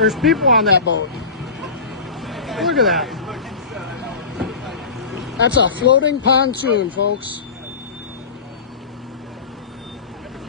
There's people on that boat. Look at that. That's a floating pontoon, folks.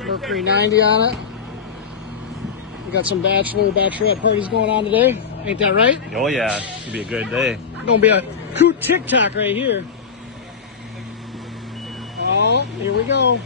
Mercury 90 on it. We got some bachelorette parties going on today. Ain't that right? Oh yeah, it's gonna be a good day. Gonna be a coot TikTok right here. Oh, here we go.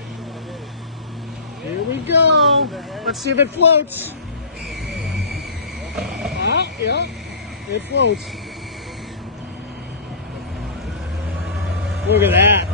Here we go. Let's see if it floats. Ah, yeah, it floats. Look at that.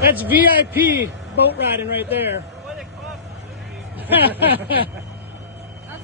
That's VIP boat riding right there. That's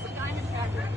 the diamond tracker.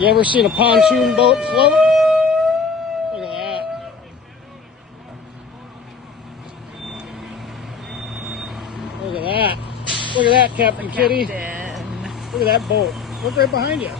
You ever seen a pontoon boat float? Look at that. Look at that. Look at that, Captain Kitty. Look at that boat. Look right behind you.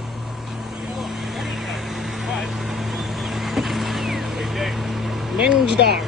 Ming's Dock.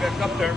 Back up there.